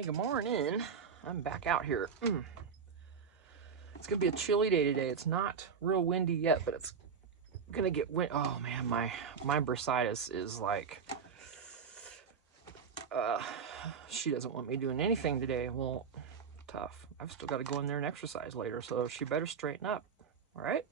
Hey, good morning. I'm back out here. It's gonna be a chilly day today. It's not real windy yet, but it's gonna get wind. Oh man, my bursitis is like, she doesn't want me doing anything today. Well, tough. I've still got to go in there and exercise later, so she better straighten up. All right.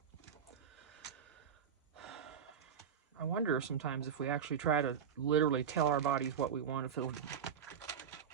I wonder sometimes if we actually try to literally tell our bodies what we want, if it'll.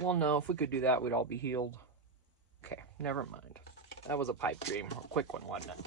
Well, no, if we could do that, we'd all be healed. Okay, never mind. That was a pipe dream. A quick one, wasn't it?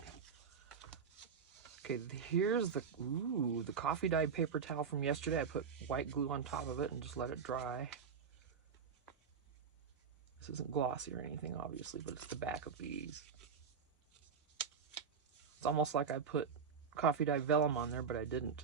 Okay, here's the coffee dyed paper towel from yesterday. I put white glue on top of it and just let it dry. This isn't glossy or anything, obviously, but it's the back of these. It's almost like I put coffee dyed vellum on there, but I didn't.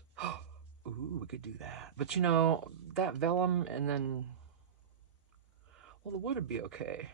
Ooh, we could do that. But you know, that vellum and then, well, the wood would be okay.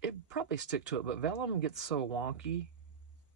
It'd probably stick to it, but vellum gets so wonky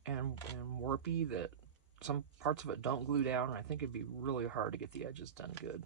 and warpy that some parts of it don't glue down, and I think it'd be really hard to get the edges done good.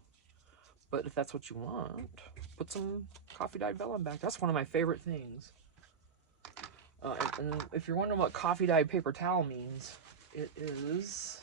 But if that's what you want, put some coffee dyed vellum back. That's one of my favorite things. And if you're wondering what coffee dyed paper towel means, it is,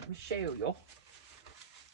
let me show you.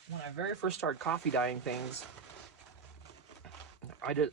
When I very first started coffee dyeing things, I did,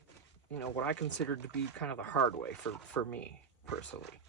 you know, what I considered to be kind of the hard way for me personally.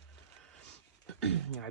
You know, I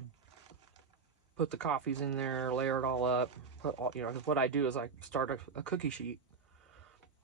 put the coffees in there, layer it all up, put all, you know, what I do is I start a cookie sheet,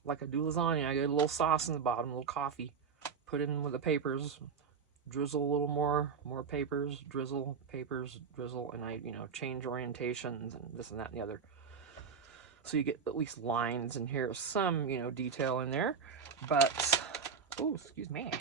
like I do lasagna. I get a little sauce in the bottom, a little coffee, put in with the papers, drizzle a little more papers, drizzle, papers, drizzle, and I, you know, change orientations and this and that and the other. So you get at least lines, and here's some, you know, detail in there. But, oh, excuse me.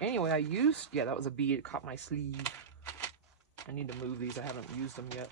Anyway, I used, yeah, that was a bee. It caught my sleeve. I need to move these. I haven't used them yet.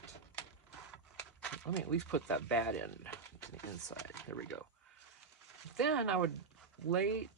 Let me at least put that bad end to the inside. There we go. Then I would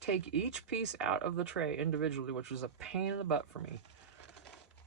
take each piece out of the tray individually, which was a pain in the butt for me,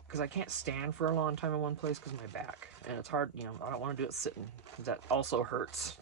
because I can't stand for a long time in one place because of my back, and it's hard, you know, I don't want to do it sitting. That also hurts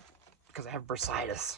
because I have bursitis.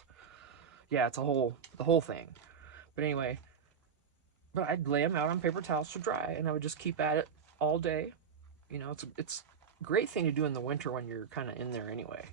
Yeah, it's the whole thing. But anyway, but I'd lay them out on paper towels to dry, and I would just keep at it all day. You know, it's a great thing to do in the winter when you're kind of in there anyway.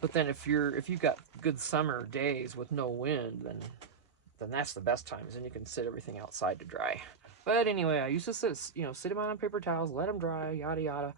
But then if you've got good summer days with no wind, then that's the best times, and you can sit everything outside to dry. But anyway, I used to sit them out on paper towels, let them dry, yada yada,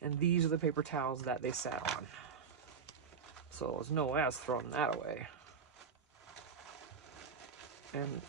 and these are the paper towels that they sat on. So there's no way I was throwing that away. And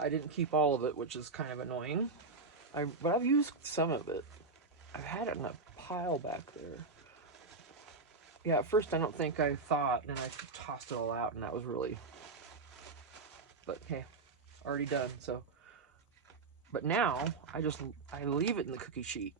I didn't keep all of it, which is kind of annoying. But I've used some of it. I've had it in a pile back there. Yeah, at first I don't think I thought, and I tossed it all out, and that was really, but hey, already done, so. But now, I leave it in the cookie sheet.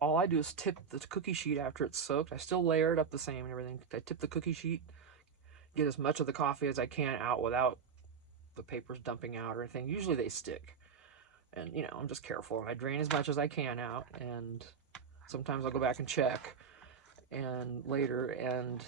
All I do is tip the cookie sheet after it's soaked. I still layer it up the same and everything. I tip the cookie sheet, get as much of the coffee as I can out without the papers dumping out or anything. Usually they stick. And, you know, I'm just careful. I drain as much as I can out, and sometimes I'll go back and check and later, and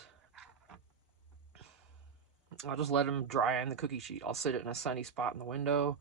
I'll just let them dry on the cookie sheet. I'll sit it in a sunny spot in the window,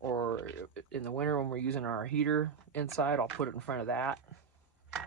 or in the winter when we're using our heater inside, I'll put it in front of that.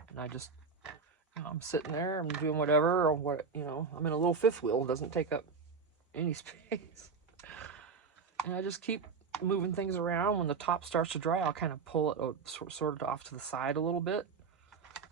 And I just, you know, I'm sitting there, I'm doing whatever, or what, you know, I'm in a little fifth wheel, it doesn't take up any space. And I just keep moving things around. When the top starts to dry, I'll kind of pull it, sort it off to the side a little bit.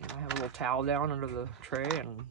And I have a little towel down under the tray and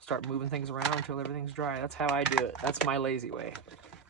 start moving things around until everything's dry. That's how I do it. That's my lazy way.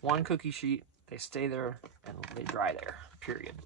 One cookie sheet, they stay there and they dry there, period.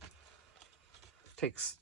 Takes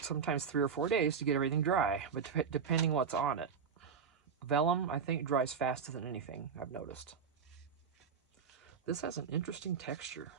sometimes 3 or 4 days to get everything dry, but depending what's on it. Vellum, I think, dries faster than anything, I've noticed. This has an interesting texture.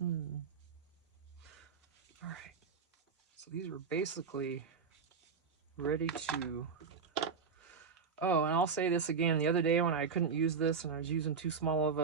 All right. So these are basically ready to... Oh, and I'll say this again. The other day when I couldn't use this and I was using too small of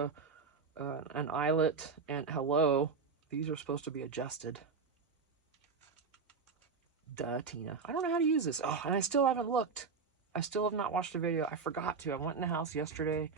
an eyelet, and hello, these are supposed to be adjusted. Duh, Tina. I don't know how to use this. Oh, and I still haven't looked. I still have not watched a video. I forgot to. I went in the house yesterday,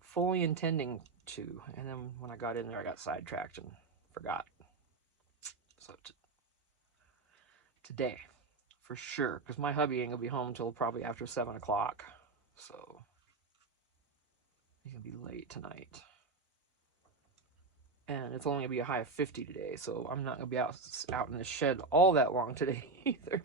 fully intending to, and then when I got in there, I got sidetracked and forgot. So today, for sure, because my hubby ain't gonna be home until probably after 7 o'clock. So he's gonna be late tonight. And it's only gonna be a high of 50 today, so I'm not gonna be out in the shed all that long today either.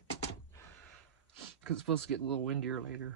Because it's supposed to get a little windier later.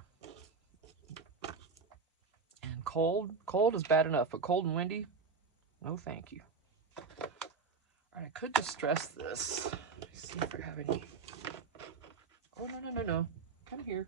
And cold is bad enough, but cold and windy, no thank you. Alright, I could distress this. Let's see if I have any. Oh, no. Come here.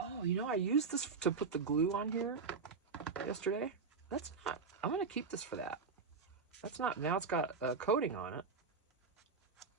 Oh, you know, I used this to put the glue on here yesterday. That's not, I'm going to keep this for that. That's not, now it's got a coating on it.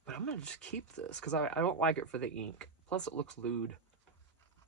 But I'm going to just keep this because I don't like it for the ink. Plus it looks lewd.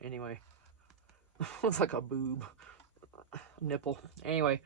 Anyway. Looks like a boob. Nipple. Anyway.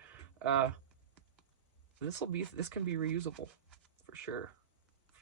This can be reusable. For sure.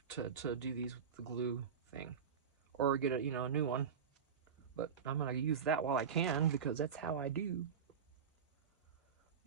To do these with the glue thing. Or get a new one. But I'm going to use that while I can because that's how I do.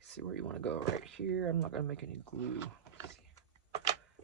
See where you want to go right here. I'm not going to make any glue.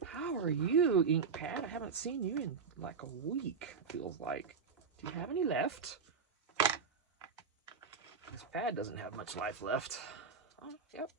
How are you, ink pad? I haven't seen you in like a week, feels like. Do you have any left? This pad doesn't have much life left. Oh, yep.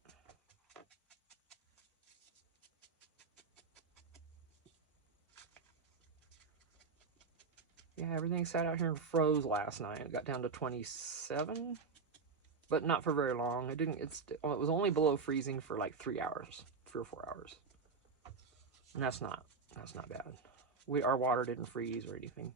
Yeah, everything sat out here and froze last night. It got down to 27. But not for very long. It was only below freezing for like 3 hours, 3 or 4 hours. And that's not bad. Our water didn't freeze or anything.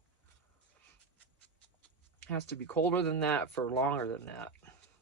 It has to be colder than that for longer than that.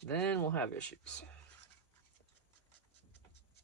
Then we'll have issues.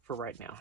For right now.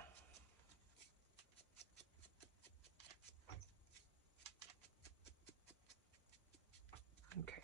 Okay.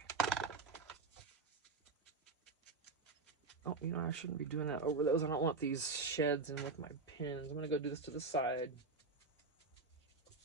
Oh, you know, I shouldn't be doing that over those. I don't want these sheds in with my pins. I'm going to go do this to the side.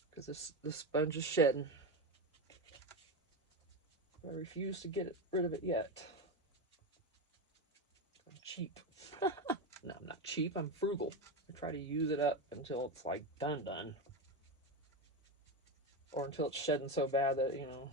Because this sponge is shedding. I refuse to get rid of it yet. I'm cheap. No, I'm not cheap. I'm frugal. I try to use it up until it's like done. Or until it's shedding so bad that, you know.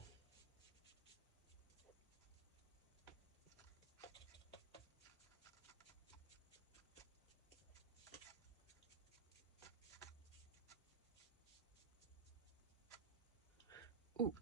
Ooh,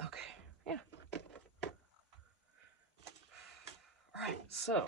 okay, yeah. All right, so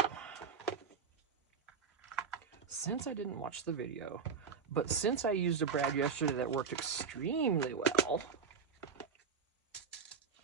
since I didn't watch the video, but since I used a brad yesterday that worked extremely well,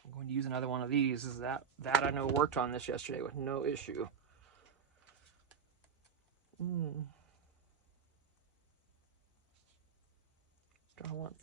I'm going to use another one of these. Is that I know worked on this yesterday with no issue. Do I want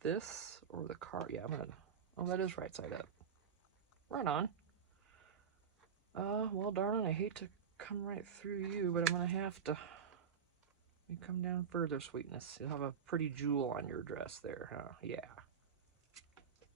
this or the card? Yeah, I'm gonna. Oh, that is right side up. Right on. Well, darling, I hate to come right through you, but I'm gonna have to. You come down further, sweetness. You'll have a pretty jewel on your dress there, huh? Yeah.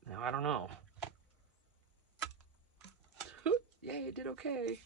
Now I don't know. Yay, it did okay.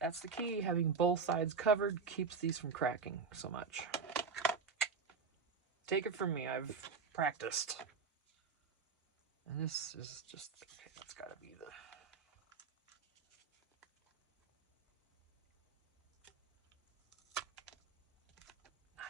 That's the key. Having both sides covered keeps these from cracking so much. Take it from me, I've practiced. And this is just, okay, that's gotta be the...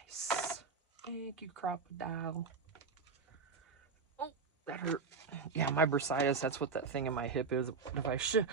Nice. Thank you, crocodile. Oh, that hurt. Yeah, my bursitis, that's what that thing in my hip is. If I should...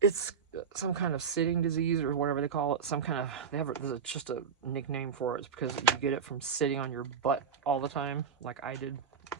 It's some kind of sitting disease or whatever they call it. Some kind of, there's just a nickname for it. It's because you get it from sitting on your butt all the time, like I did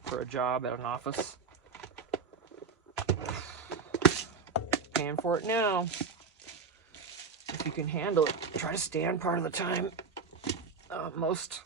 for a job at an office. Paying for it now. If you can handle it, try to stand part of the time. Most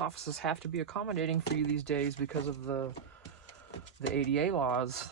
offices have to be accommodating for you these days because of the ADA laws,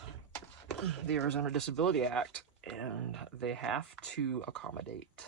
the Arizona Disability Act. And they have to accommodate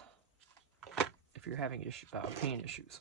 if you're having pain issues.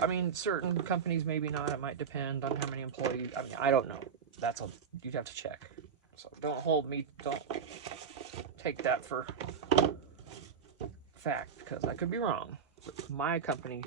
I mean, certain companies maybe not. It might depend on how many employees. I mean, I don't know. You'd have to check. So don't take that for fact, because I could be wrong. But my company,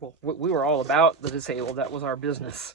well, we were all about the disabled. That was our business,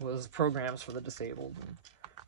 was programs for the disabled, and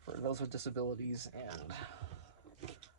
for those with disabilities, and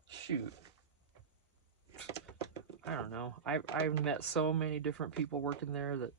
shoot. I don't know. I've met so many different people working there that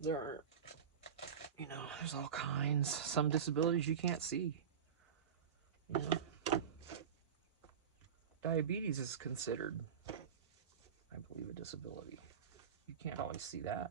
there are, there's all kinds. Some disabilities you can't see. You know, diabetes is considered, I believe, a disability. You can't always see that.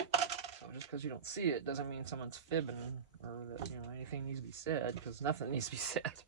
So just because you don't see it doesn't mean someone's fibbing or that anything needs to be said, because nothing needs to be said.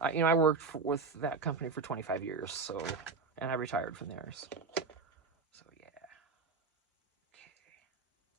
I worked with that company for 25 years, and I retired from theirs. So yeah. Okay.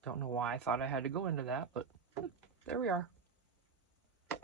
Don't know why I thought I had to go into that, but there we are.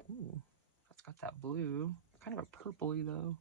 Ooh, that's got that blue, kind of a purpley though.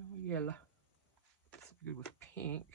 Oh, yellow. This is good with pink.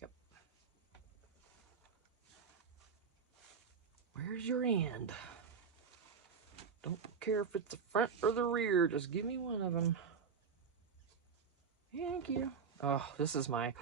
Yep. Where's your end? Don't care if it's the front or the rear. Just give me one of them. Thank you. Oh, this is my...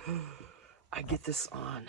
I get this on...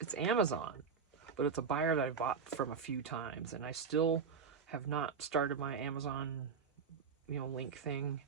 It's Amazon, but it's a buyer that I bought from a few times, and I still have not started my Amazon, link thing.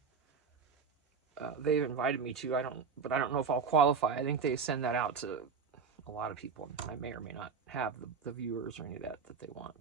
They've invited me to. But I don't know if I'll qualify. I think they send that out to a lot of people, and I may or may not have the viewers or any of that they want,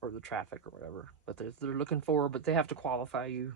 or the traffic or whatever. But they're looking for, but they have to qualify you.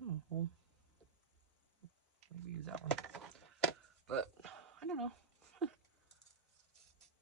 Oh, well, maybe use that one. But I don't know.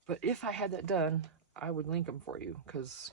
But if I had that done, I would link them for you, because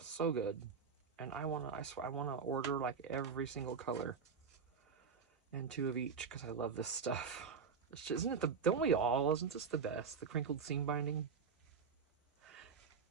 so good. And I wanna order like every single color and 2 of each, because I love this stuff. Don't we all? Isn't this the best? The crinkled seam binding.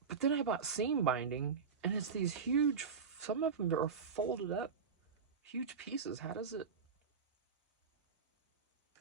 But then I bought seam binding, and it's these huge. Some of them are folded up, huge pieces. How does it?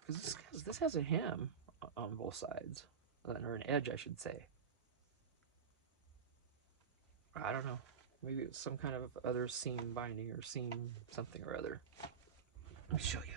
Because this has a hem on both sides, or an edge, I should say. I don't know. Maybe it's some kind of other seam binding or seam something or other. Let me show you.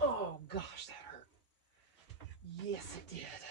Oh gosh, that hurt. Yes, it did.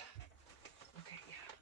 Okay, yeah.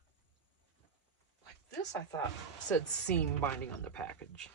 Like this, I thought said seam binding on the package.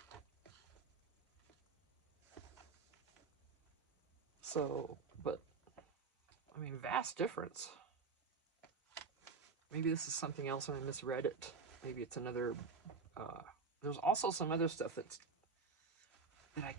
So, but I mean, vast difference. Maybe this is something else and I misread it. Maybe it's another. There's also some other stuff that I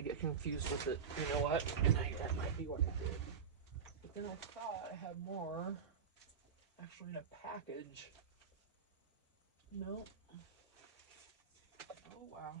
get confused with it. You know what? And that might be what I did. But then I thought I had more actually in a package. Nope. Oh wow.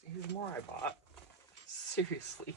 See, here's more I bought. Seriously.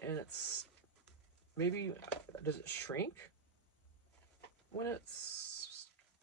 And it's maybe, does it shrink when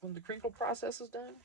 the crinkle process is done?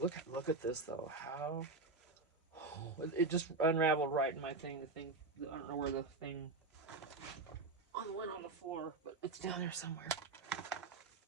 Look at this though. How it just unraveled right in my thing. I don't know where the thing went on the floor, but it's down there somewhere.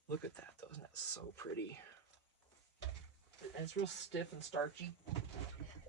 Look at that though. Isn't that so pretty? And it's real stiff and starchy.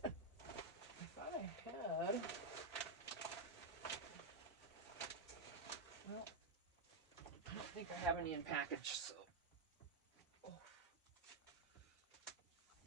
I thought I had. Well, I don't think I have any in package, so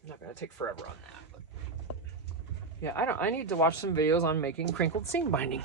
I'm not gonna take forever on that. But yeah, I need to watch some videos on making crinkled seam binding.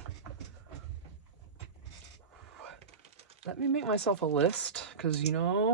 Let me make myself a list, because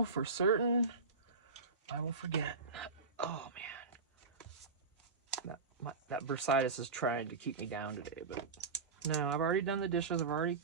for certain I will forget. Oh man, that bursitis is trying to keep me down today. But no, I've already done the dishes. I've already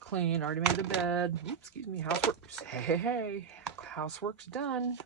cleaned. Already made the bed. Oops, excuse me. Housework. Hey, housework's done.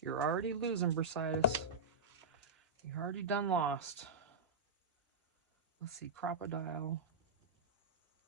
You're already losing bursitis. You're already done lost. let's see, crocodile.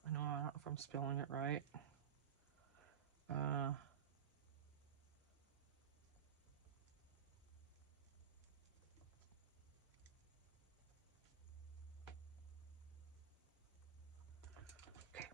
I don't know if I'm spelling it right. Okay,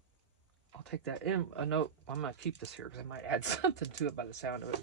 I'll take that in a note. I'm gonna keep this here because I might add something to it by the sound of it.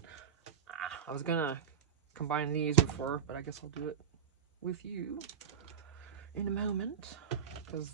I was gonna combine these before, but I guess I'll do it with you in a moment because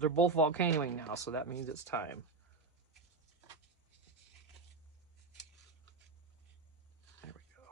they're both volcanoing now, so that means it's time. There we go.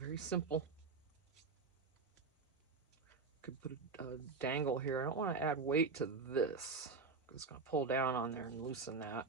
Very simple. Could put a dangle here. I don't want to add weight to this because it's going to pull down on there and loosen that.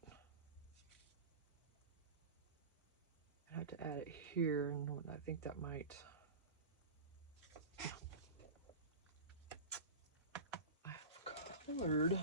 I had to add it here, and I think that might. I've colored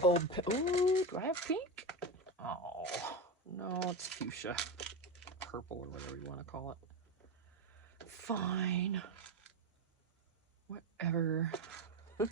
bulb. Ooh, do I have pink? Oh no, it's fuchsia, purple, or whatever you want to call it. Fine. Whatever. I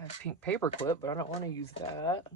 have pink paper clip, but I don't want to use that.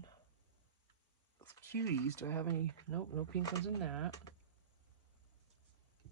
Those cuties, do I have any? Nope, no pink ones in that.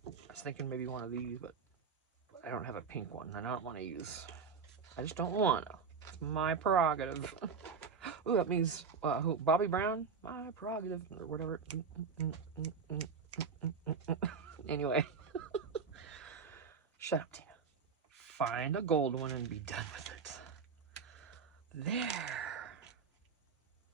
I was thinking maybe one of these, but I don't have a pink one. I don't want to use. I just don't want to. It's my prerogative. Ooh, that means who? Bobby Brown? My prerogative, or whatever. Anyway. Shut up, Tina. Find a gold one and be done with it. There.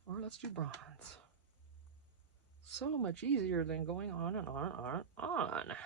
Or let's do bronze. So much easier than going on and on and on and on.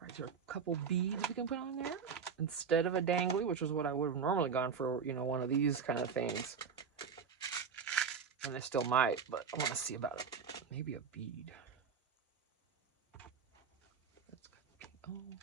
All right, there are a couple beads we can put on there instead of a dangly, which is what I would have normally gone for, you know, one of these kind of things. And I still might, but I want to see about it. Maybe a bead. That's good. Oh.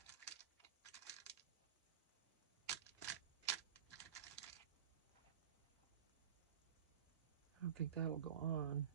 I don't think that'll go on.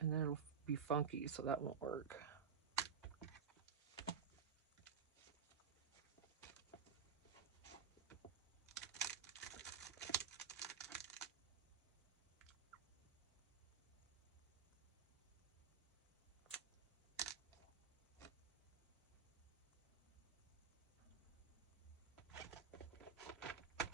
And then it'll be funky, so that won't work.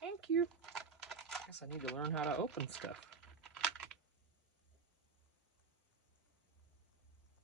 Thank you. I guess I need to learn how to open stuff.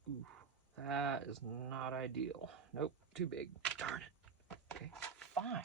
Ooh, that is not ideal. Nope, too big. Darn it. Okay, fine.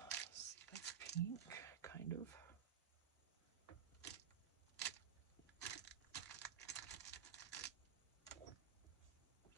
Let's see, that's pink, kind of.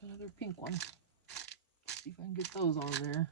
Another pink one. Let's see if I can get those on there.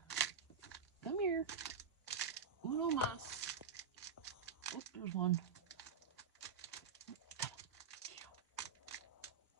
Come here. Uno más. Oh, there's one.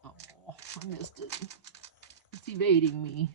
Oh, I missed it. It's evading me.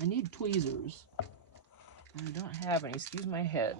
I need tweezers. I don't have any. Excuse my head.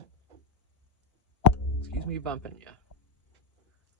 Excuse me bumping you.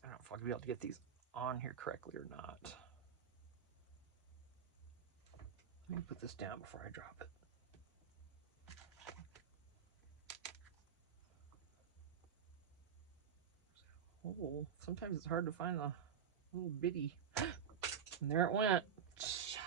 I don't know if I'll be able to get these on here correctly or not. Let me put this down before I drop it. Oh, sometimes it's hard to find the little bitty. And there it went. You're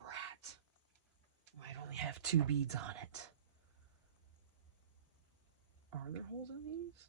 a brat. Might only have 2 beads on it. Are there holes in these?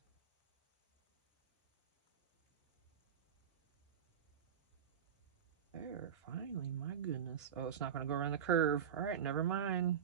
There, finally, my goodness. Oh, it's not going to go around the curve. All right, never mind.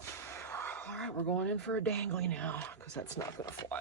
All right, we're going in for a dangly now, because that's not going to fly.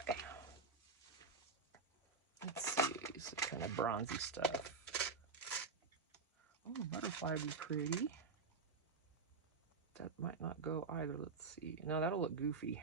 Let's see, some kind of bronzy stuff. Oh, butterfly would be pretty. That might not go either. Let's see. No, that'll look goofy.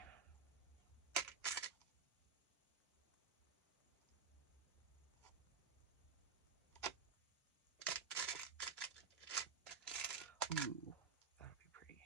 Ooh, that'll be pretty.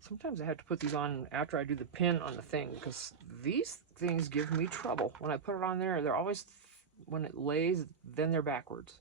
Sometimes I have to put these on after I do the pin on the thing, because these things give me trouble. When I put it on there, they're always, when it lays, then they're backwards.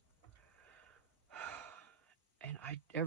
And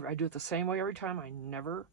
I do it the same way every time. I never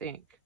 think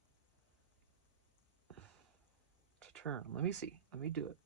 to turn. Let me see. Let me do it.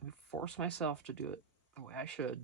Let me force myself to do it the way I should.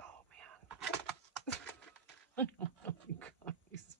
Oh, man. Guys.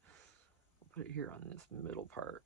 I'll put it here on this middle part.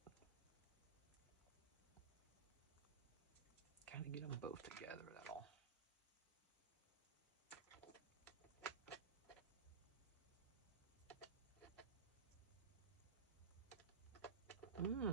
Kind of get them both together, that'll.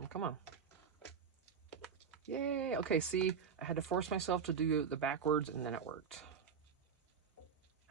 Come on. Yay. Okay, see, I had to force myself to do the backwards, and then it worked.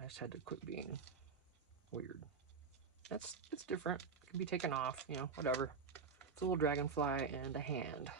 I just had to quit being weird. It's different. It can be taken off, you know, whatever. It's a little dragonfly and a hand.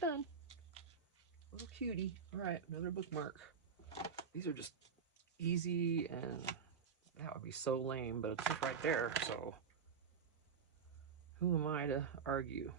Done. Little cutie. All right, another bookmark. These are just easy, and that would be so lame, but it's just right there, so who am I to argue?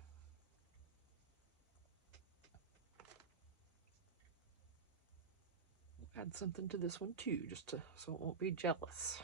Add something to this one too, just to so it won't be jealous.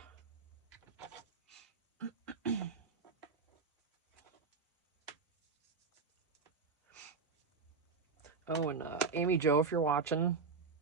Oh, and Amy Jo, if you're watching,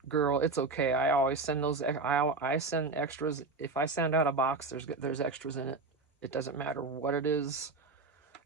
girl, it's okay. I always send those. I send extras. If I send out a box, there's extras in it. It doesn't matter what it is.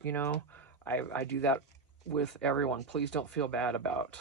You know, I do that with everyone. Please don't feel bad about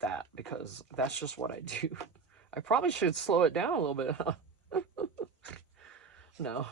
that, because that's just what I do. I probably should slow it down a little bit, huh? No,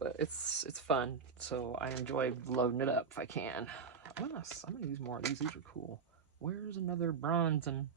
but it's fun. So I enjoy loading it up if I can. I'm gonna use more of these. These are cool. Where's another bronze? And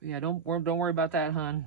yeah, don't worry about that, hun.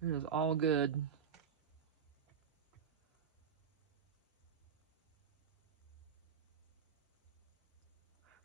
It is all good.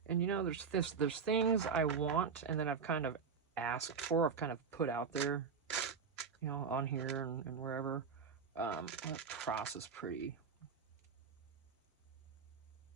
And you know, there's things I want, and then I've kind of asked for. I've kind of put out there, you know, on here and wherever. That cross is pretty.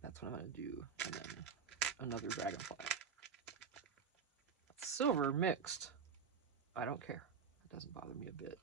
That's what I'm gonna do, and then another dragonfly. Silver mixed. I don't care. It doesn't bother me a bit.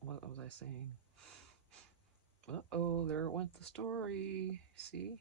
What was I saying? Uh-oh, there went the story. See?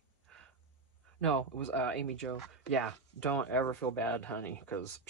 No, it was Amy Jo. Yeah, don't ever feel bad, honey, because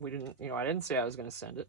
we didn't, you know, I didn't say I was going to send it.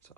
So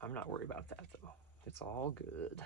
I'm not worried about that, though. It's all good.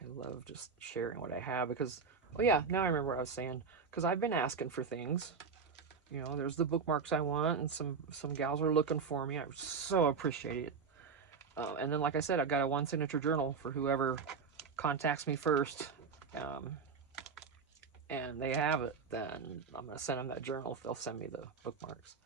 I love just sharing what I have because, oh yeah, now I remember what I was saying. Because I've been asking for things. You know, there's the bookmarks I want, and some gals are looking for me. I so appreciate it. And then, like I said, I've got a one signature journal for whoever contacts me first. And they have it, then I'm going to send them that journal if they'll send me the bookmarks.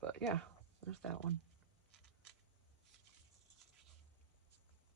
But yeah, there's that one.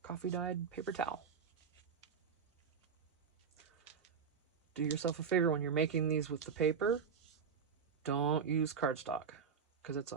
Coffee dyed paper towel. Do yourself a favor when you're making these with the paper. Don't use cardstock, because it's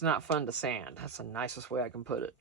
not fun to sand. That's the nicest way I can put it.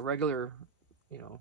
Regular, you know,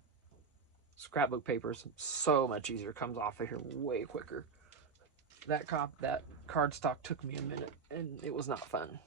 scrapbook paper is so much easier. Comes off of here way quicker. That cardstock took me a minute, and it was not fun.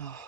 Oh,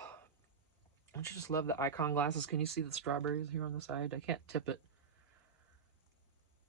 don't you just love the icon glasses? Can you see the strawberries here on the side? I can't tip it.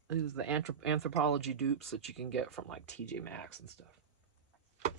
These are the anthropology dupes that you can get from like TJ Maxx and stuff.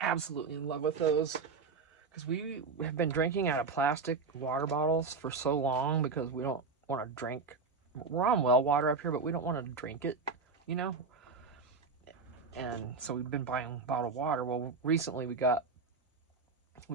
Absolutely in love with those. Because we have been drinking out of plastic water bottles for so long because we don't want to drink. We're on well water up here, but we don't want to drink it, you know? And so we've been buying bottled water. Well, recently we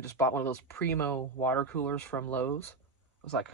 just bought one of those Primo water coolers from Lowe's. It was like,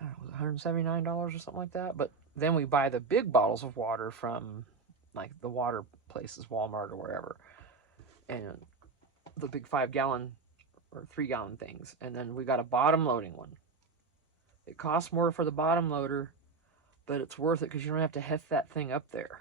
I don't know, $179 or something like that. But then we buy the big bottles of water from like the water places, Walmart or wherever, and the big 5-gallon or 3-gallon things. And then we got a bottom loading one. It costs more for the bottom loader, but it's worth it because you don't have to heft that thing up there.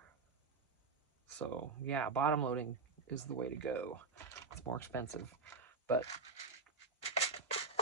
So yeah, bottom loading is the way to go. It's more expensive, but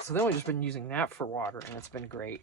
so then we've just been using that for water, and it's been great.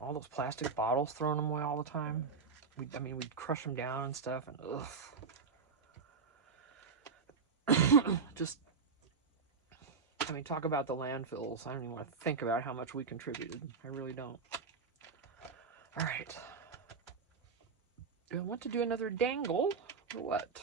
All those plastic bottles, throwing them away all the time. I mean, we'd crush them down and stuff, and ugh. Just, I mean, talk about the landfills. I don't even want to think about how much we contributed. I really don't. All right. Do I want to do another dangle or what?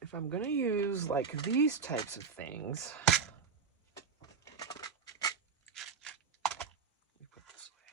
If I'm going to use like these types of things, let me put this away.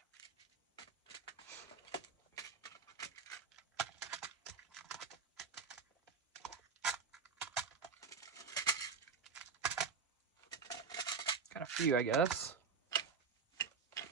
Got a few, I guess.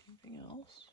Anything else?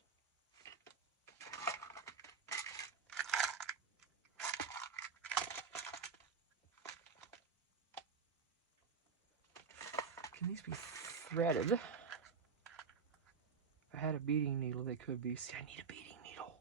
Can these be threaded? If I had a beading needle, they could be. See, I need a beading needle.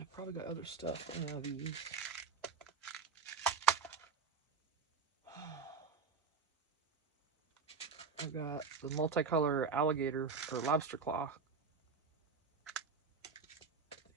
I've probably got other stuff. I don't know these. I've got the multicolor alligator or lobster claw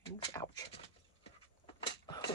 things. Ouch.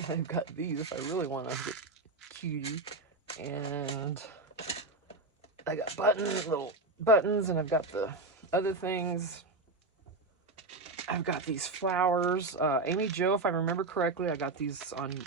I've got these if I really want to get cutie. And I got little buttons, and I've got the other things. I've got these flowers. Amy Jo, if I remember correctly, I got these on, it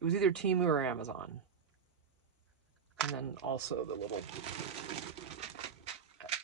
was either Temu or Amazon. And then also the little,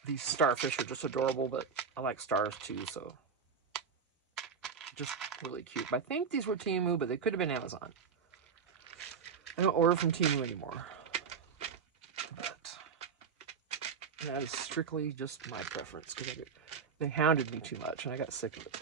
these starfish are just adorable, but I like stars too, so just really cute. But I think these were Temu, but they could have been Amazon. I don't order from Temu anymore. But that is strictly just my preference, because they hounded me too much and I got sick of it.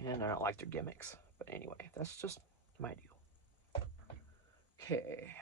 Okay, and I don't like their gimmicks. But anyway, that's just my deal. Okay.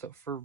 So for,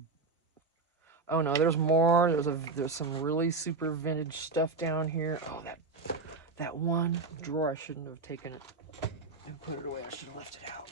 oh no, there's more. There's some really super vintage stuff down here. Oh, that one drawer, I shouldn't have taken it and put it away. I should have left it out.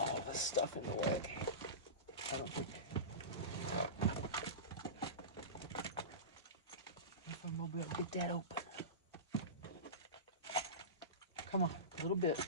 All this stuff in the way. I don't think if I'm gonna be able to get that open. Come on, a little bit.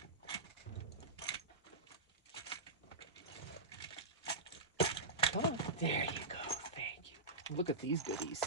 Come on. There you go. Thank you. Look at these goodies.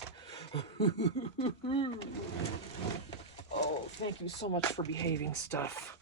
Oh, thank you so much for behaving stuff.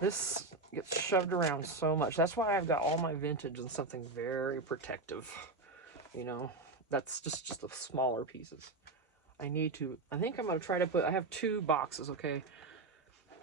This gets shoved around so much. That's why I've got all my vintage in something very protective. You know, that's just the smaller pieces. I think I'm going to try to put, I have 2 boxes, okay?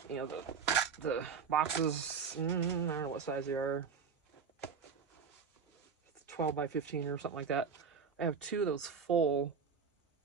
You know, the boxes, I don't know what size they are. 12 by 15 or something like that. I have 2 of those full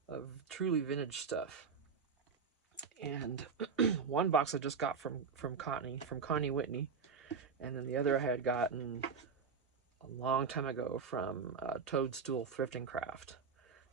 of truly vintage stuff. And one box I just got from Connie Whitney, and then the other I had gotten a long time ago from Toadstool Thrift and Craft.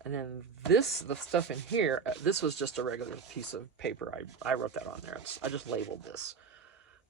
And then the stuff in here, this was just a regular piece of paper. I wrote that on there. I just labeled this.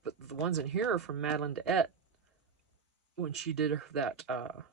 But the ones in here are from Madeline DeEtte when she did that an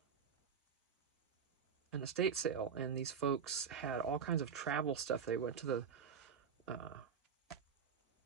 estate sale, and these folks had all kinds of travel stuff. They went to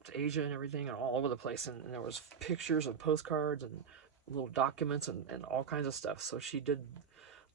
to Asia and everything, and all over the place, and there was pictures and postcards and little documents and all kinds of stuff. So she did,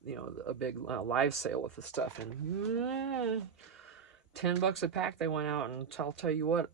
you know, a big live sale with the stuff, and $10 a pack they went out, and I'll tell you what,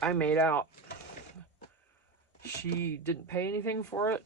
I made out. She didn't pay anything for it,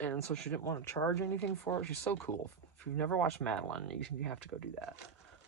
and so she didn't want to charge anything for it. She's so cool. If you've never watched Madeline, you have to go do that.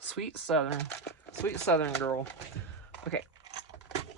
Sweet Southern girl. Okay.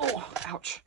Oh, ouch.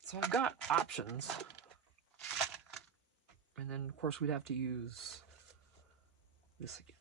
So I've got options. And then, of course, we'd have to use this again.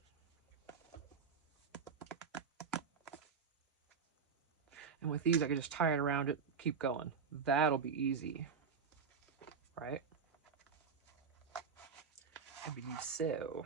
And with these, I can just tie it around it, keep going. That'll be easy, right? I believe so.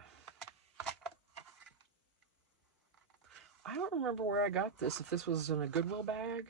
I don't remember where I got this, if this was in a Goodwill bag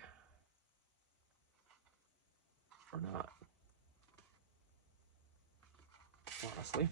or not, honestly.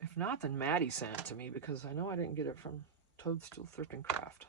If not, then Maddie sent it to me, because I know I didn't get it from Toadstool Thrift and Craft.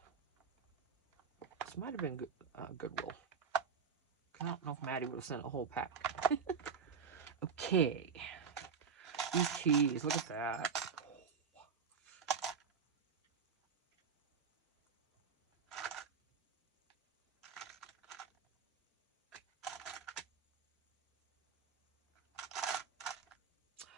This might have been Goodwill. I don't know if Maddie would have sent a whole pack. Okay. These keys, look at that.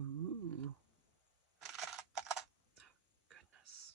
Ooh. Goodness.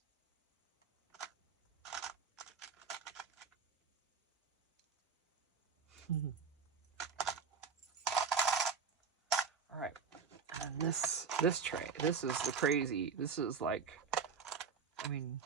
All right. And this tray, this is the crazy. This is like, I mean,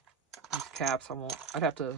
these caps, I'd have to.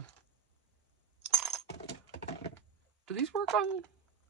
Do these work on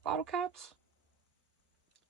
bottle caps?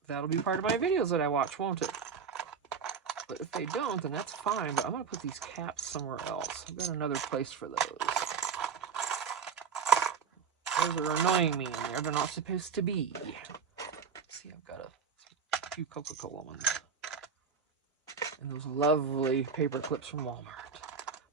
That'll be part of my videos that I watch, won't it? But if they don't, then that's fine. But I'm going to put these caps somewhere else. I've got another place for those. Those are annoying me in there. They're not supposed to be. Let's see, I've got a few Coca-Cola ones. And those lovely paper clips from Walmart.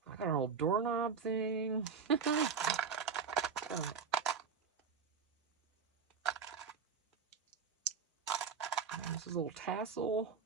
I got an old doorknob thing. This is a little tassel.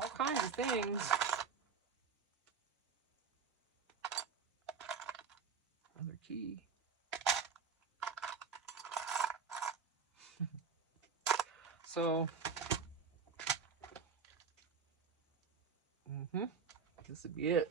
All kinds of things. Another key. So, this would be it.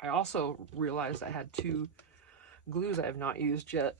I also realized I had 2 glues I have not used yet.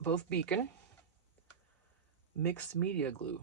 Both Beacon. Mixed media glue.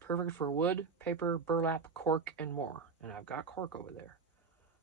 Perfect for wood, paper, burlap, cork, and more. And I've got cork over there.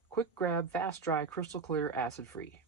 Quick grab, fast dry, crystal clear, acid free.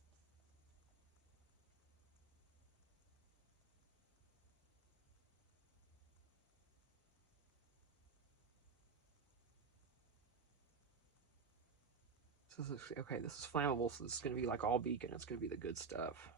So this is, okay, this is flammable, so this is going to be like all Beacon. It's going to be the good stuff.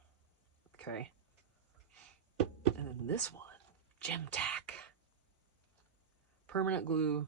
Okay. And then this one, Gem Tack. Permanent glue.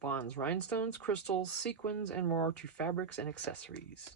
Bonds rhinestones, crystals, sequins, and more to fabrics and accessories.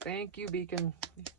Thank you, Beacon.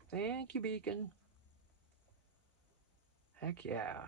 Thank you, Beacon. Heck yeah.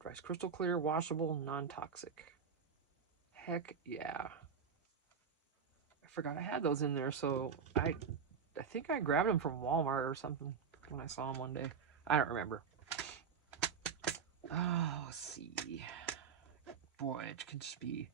Dries crystal clear, washable, non-toxic. Heck yeah. I forgot I had those in there, so I think I grabbed them from Walmart or something when I saw them one day. I don't remember. Oh, let's see. Boy, it can just be...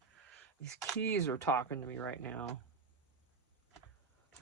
These keys are talking to me right now.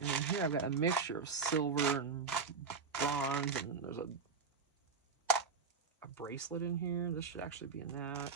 And then here I've got a mixture of silver and bronze, and there's a bracelet in here. This should actually be in that.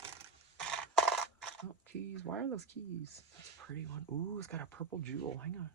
Oh, keys. Why are those keys? That's a pretty one. Ooh, it's got a purple jewel. Hang on.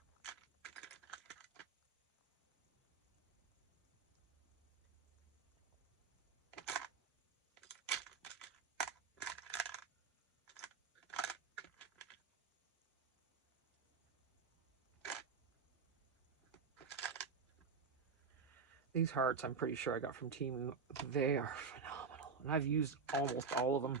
These hearts, I'm pretty sure I got from Temu. They are phenomenal. And I've used almost all of them.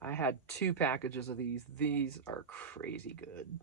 I had 2 packages of these. These are crazy good.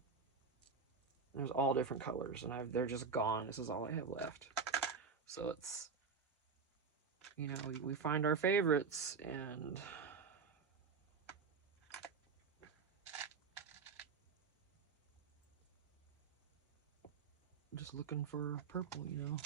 There's all different colors, and they're just gone. This is all I have left. So it's, you know, we find our favorites, and I'm just looking for purple, you know,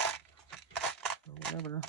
or whatever.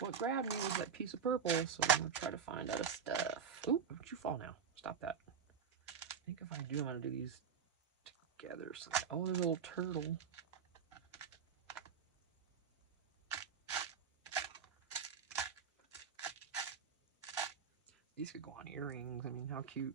What grabbed me was that piece of purple, so I'm going to try to find other stuff. Ooh, don't you fall now. Stop that. I think if I do, I'm going to do these together. So, oh, there's a little turtle. These could go on earrings. I mean, how cute.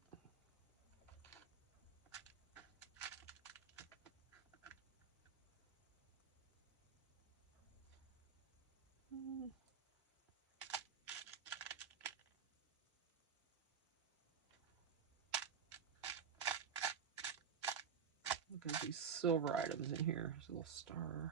Look at these silver items in here. There's a little star.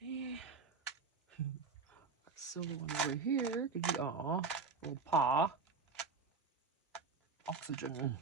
Yeah. Silver one over here. Could be, aw, little paw. Oxygen.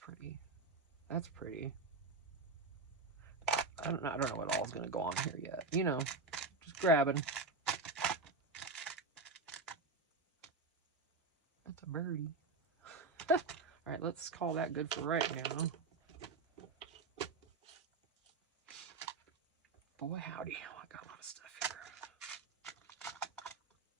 Pretty. That's pretty. I don't know what all's gonna go on here yet. You know, just grabbing. That's a birdie. All right, let's call that good for right now. Boy, howdy. I got a lot of stuff here.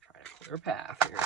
Try to clear a path here.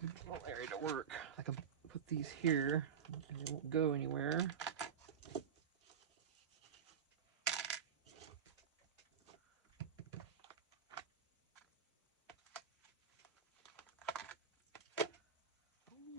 Good little area to work. I can put these here and they won't go anywhere.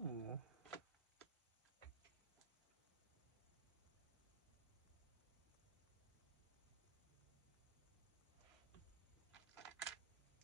Ooh.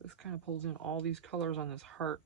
This kind of pulls in all these colors on this heart.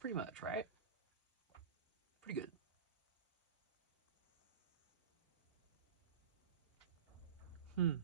Pretty much, right? Pretty good. I'm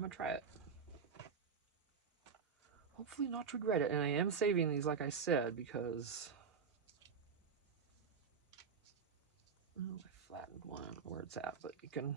gonna try it. Hopefully not regret it. And I am saving these, like I said, because I flattened one. I don't know where it's at, but you can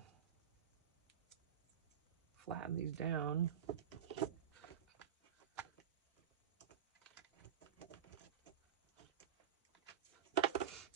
flatten these down.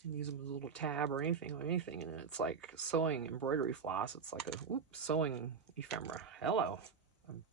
And use them as a little tab or anything on anything, and it's like sewing embroidery floss. It's like a sewing ephemera. Hello. I'm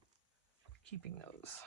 keeping those.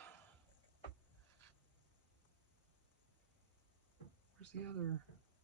Where's the other?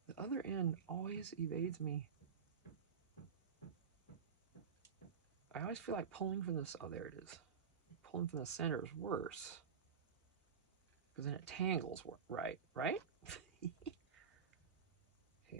The other end always evades me. I always feel like pulling from this. Oh, there it is. Pulling from the center is worse. Because then it tangles, right? Okay,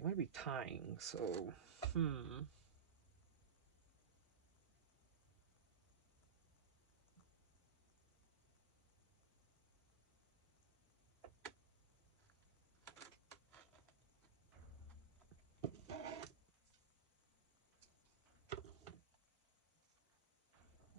I'm going to be tying, so, we'll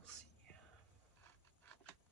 see.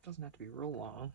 Doesn't have to be real long.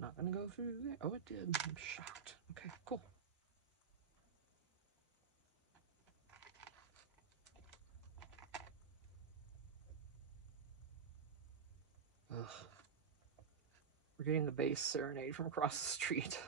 Not gonna go through there. Oh, it did. I'm shocked. Okay, cool. Ugh. We're getting the bass serenade from across the street.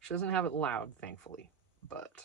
She doesn't have it loud, thankfully, but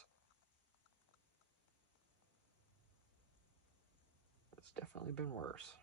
it's definitely been worse.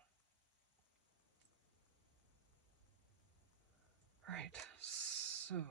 All right, so how am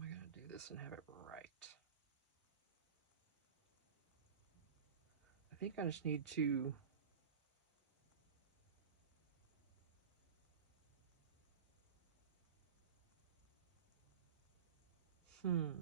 I going to do this and have it right? I think I just need to I'm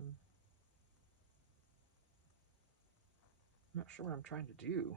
not sure what I'm trying to do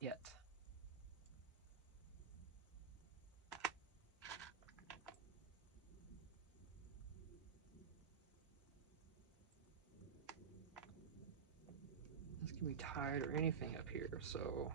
yet. be tied or anything up here. So,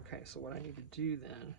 okay, so what I need to do then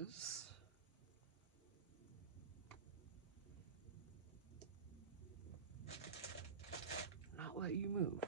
is not let you move.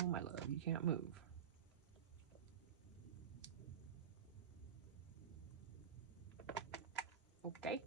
No, my love, you can't move. Okay?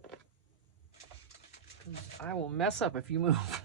I will mess up if you move.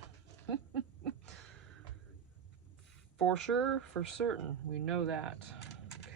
For sure, for certain, we know that.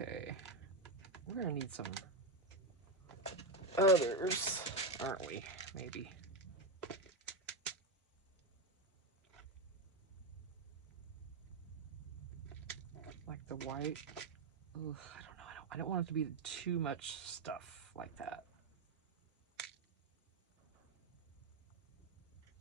Okay, we're gonna need some others, aren't we? Maybe. Like the white. Ugh, I don't know. I don't want it to be too much stuff like that.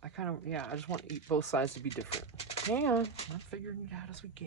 I kind of, yeah, I just want both sides to be different. Hang on, I'm figuring it out as we go.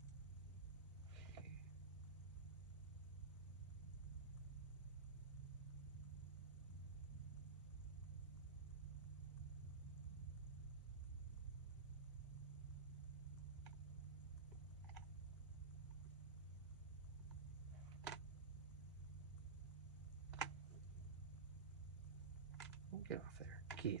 Get off there. Get off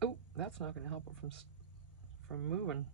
there. Oh, that's not going to help it from moving.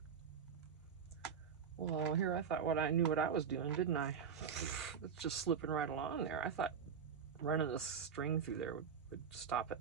Well, here I thought I knew what I was doing, didn't I? It's just slipping right along there. I thought running this string through there would stop it.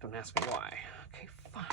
Don't ask me why. Okay, fine.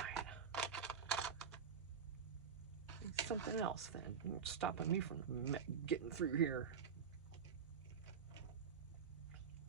Something else then. You're stopping me from getting through here.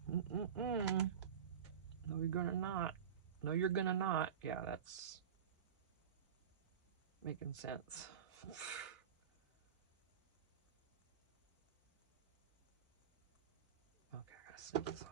No, you're gonna not. No, you're gonna not. Yeah, that's making sense. Okay, I gotta snip this off.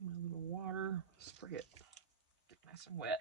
A little water, spray it. Get nice and wet.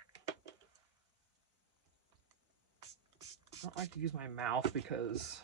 I don't like to use my mouth because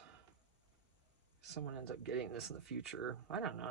someone ends up getting this in the future. I don't know.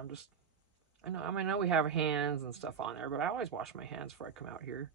I know we have hands and stuff on there, but I always wash my hands before I come out here.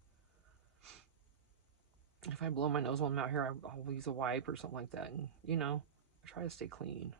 If I blow my nose while I'm out here, I'll use a wipe or something like that. And, you know, I try to stay clean.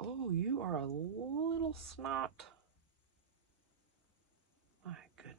Oh, you are a little snot. My goodness.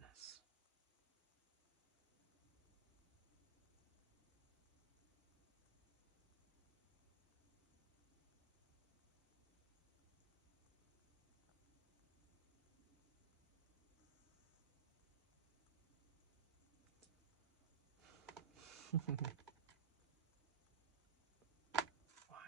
Why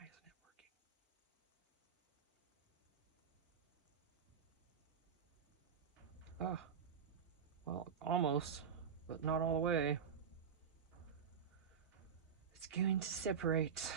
isn't it working? Ah, well, almost, but not all the way. It's going to separate.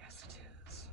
Yes, it is.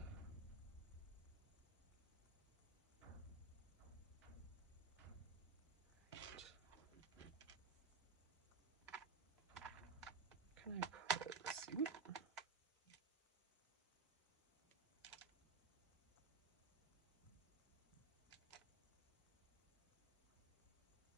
Can I put, let's see.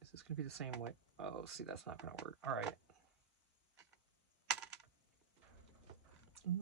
Is this going to be the same way? Oh, see, that's not going to work. All right.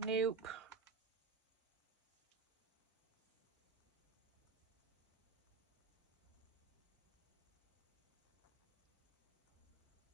Nope.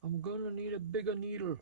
I'm gonna need a bigger needle or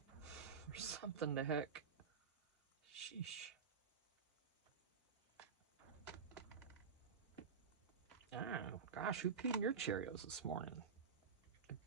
something the heck. Sheesh. Oh, gosh, who peed in your Cheerios this morning?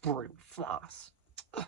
Brutal floss. Ugh.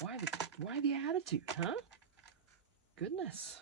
Why the attitude, huh? Goodness.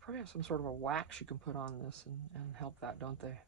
Probably have some sort of a wax you can put on this and help that, don't they?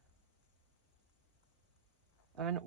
I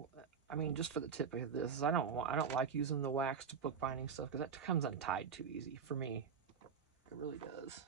mean, just for the tip of this, I don't like using the waxed bookbinding stuff because that comes untied too easy for me. It really does.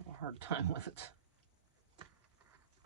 I have a hard time with it.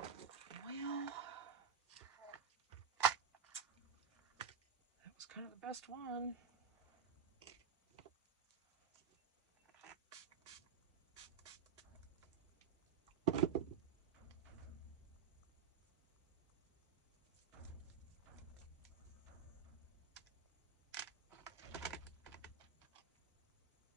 Well, that was kind of the best one.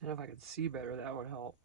And if I could see better, that would help.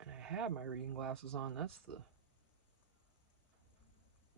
And I have my reading glasses on. That's the...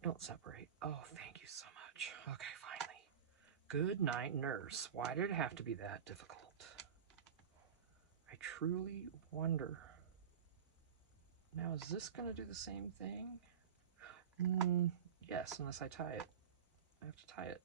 Don't separate. Oh, thank you so much. Okay, finally. Good night, nurse. Why did it have to be that difficult? I truly wonder. Now, is this going to do the same thing? Yes, unless I tie it. I have to tie it.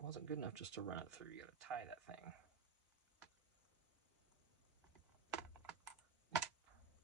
It wasn't good enough just to run it through. You got to tie that thing.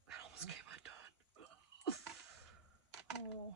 That almost came undone. Oh.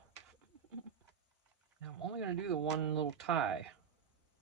Now, I'm only going to do the one little tie.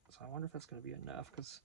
So I wonder if that's going to be enough, because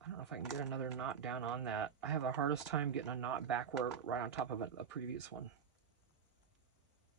I don't know if I can get another knot down on that. I have the hardest time getting a knot backward right on top of a previous one.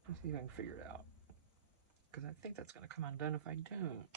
Let's see if I can figure it out, because I think that's going to come undone if I don't.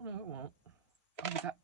Oh no, it won't. Oh, that.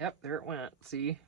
Yep, there it went. See?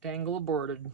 Dangle aborted.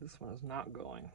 This one is not going.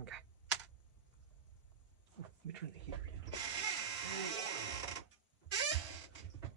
Okay. Let me turn the heater down.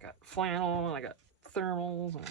Got flannel, and I got thermals, and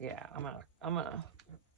yeah, I'm gonna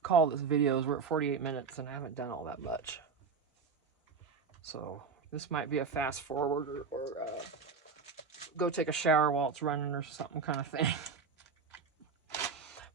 call this videos. We're at 48 minutes and I haven't done all that much. So this might be a fast forward or go take a shower while it's running or something kind of thing.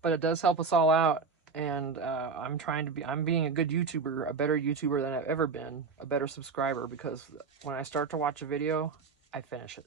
But it does help us all out, and I'm being a good YouTuber, a better YouTuber than I've ever been, a better subscriber, because when I start to watch a video, I finish it.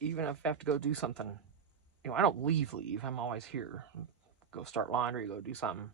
Even if I have to go do something, you know, I don't leave, I'm always here. Go start laundry, go do something.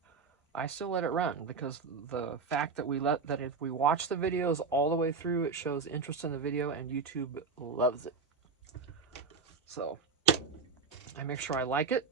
I still let it run, because the fact that if we watch the videos all the way through, it shows interest in the video, and YouTube loves it. So I make sure I like it.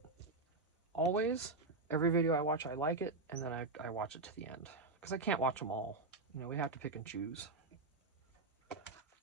Always, every video I watch, I like it, and then I watch it to the end, because I can't watch them all. You know, we have to pick and choose.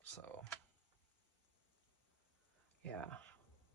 So, yeah.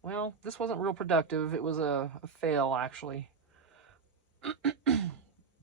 Well, this wasn't real productive. It was a fail, actually.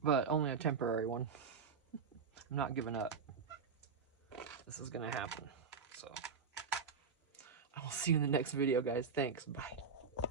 But only a temporary one. I'm not giving up. This is going to happen. So, I will see you in the next video, guys. Thanks. Bye.